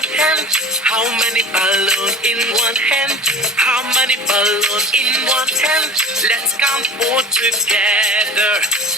one hand? How many balloons in one hand? How many balloons in one hand? Let's count four together.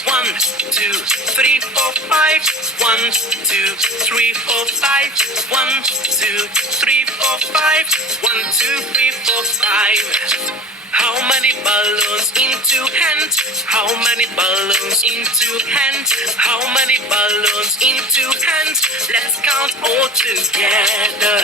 1, 2, 3, 4, 5. 1, 2, 3, 4, 5. 1, 2, 3, 4, 5. 1, 2, 3, 4, 5. How many balloons in two hands? How many balloons in two hands? How many balloons in two hands? Let's count all together.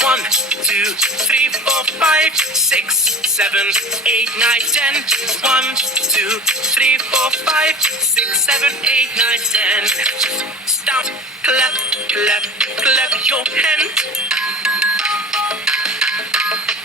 1, 2, 3, 4, 5, 6, 7, 8, 9, 10. 1, 2, 3, 4, 5, 6, 7, 8, 9, 10. Stop, clap, clap, clap your hands.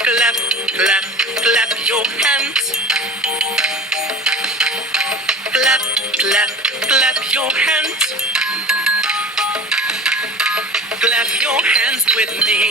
Clap, clap, clap your hands. Clap, clap, clap your hands. Clap your hands with me.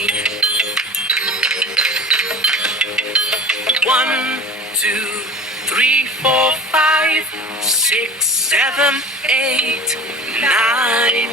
1, 2, 3, 4, 5, 6, 7, 8, 9,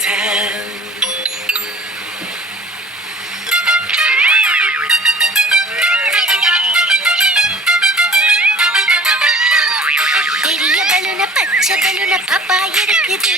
10. பலூன பாப்பா எடுக்குது,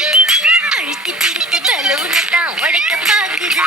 அழுத்தி பிடித்து பலூன தான் உடைக்க பாக்குது.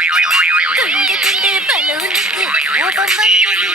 குண்டு குண்டு பலூனுக்கு கோபம் வந்தது,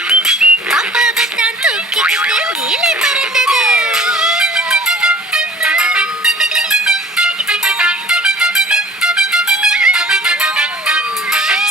பாப்பாவை தான் தூக்கிக்கிட்டு மேலே பறந்தது.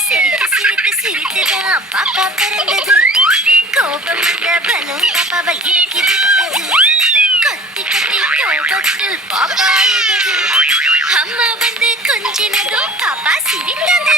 சிரித்து சிரித்து சிரித்துதான் பாப்பா பறந்தது. கோபம் வந்த பலூன் பாப்பாவை இறக்கி விட்டது. கத்தி கத்தி கோபத்தில் பாப்பா அழுதது. அம்மா வந்து கொஞ்சினதும் பாப்பா சிரித்தது.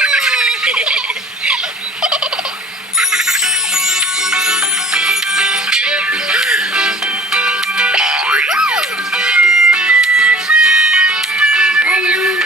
பலூன்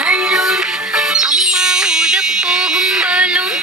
பலூன் அம்மா ஊதப் போகும் பலூன்.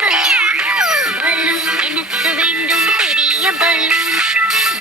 பலூன் எனக்கு வேண்டும் பெரிய பலூன்.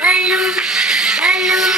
பலூன் பலூன்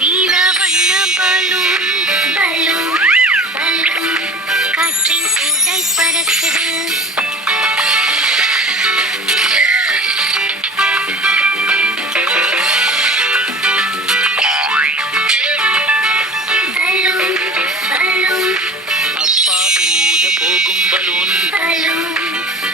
நீல வண்ண பலூன். பலூன் பலூன் காற்றின் கூடை பறக்குது. பலூன் பலூன் அப்பா ஊத போகும் பலூன். பலூன்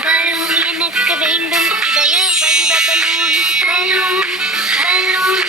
பலூன் எனக்கு வேண்டும் இதய வடிவ பலூன். பலூன் பலூன்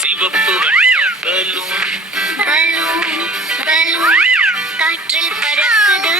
சிவப்பு வண்ண பலூன். பலூன் பலூன் காற்றில் பறக்குது.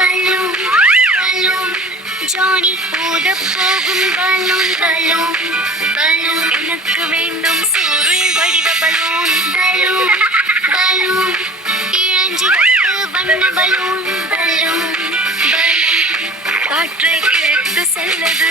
பலூன் பலூன் ஜானி ஊதப் போகும் பலூன். பலூன் பலூன் எனக்கு வேண்டும் சூரிய வடிவ பலூன். பலூன் பலூன் இளஞ்சிவப்பு வண்ண பலூன். பலூன் பலூன் காற்றை கிழித்து செல்லது.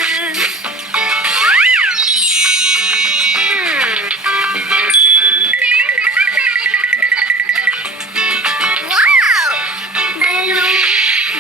பலூன்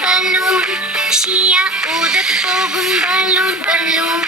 பலூன் ஷியா ஊதப் போகும் பலூன். பலூன்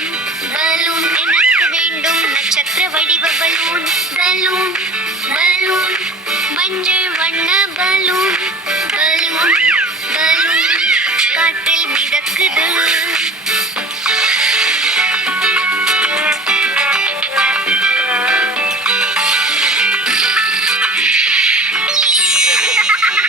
பலூன் எனக்கு வேண்டும் நட்சத்திர வடிவ பலூன். பலூன் பலூன் மஞ்சள் வண்ண பலூன். பலூன் பலூன் காற்றில் மிதக்குது.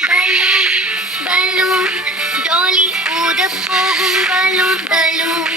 பலூன் பலூன் டாலி ஊதப் போகும் பலூன். பலூன்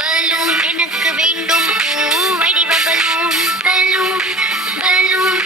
பலூன் எனக்கு வேண்டும் பூ வடிவ பலூன். பலூன் பலூன்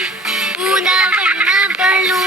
ஊதா வண்ண பலூன்.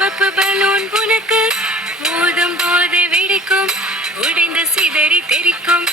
சிவப்பு பலூன் உனக்கு ஊதும் போது வெடிக்கும் உடைந்து சிதறி தெரிக்கும்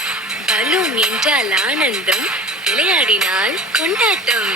பலூன் என்றால் ஆனந்தம் விளையாடினால் கொண்டாட்டம்.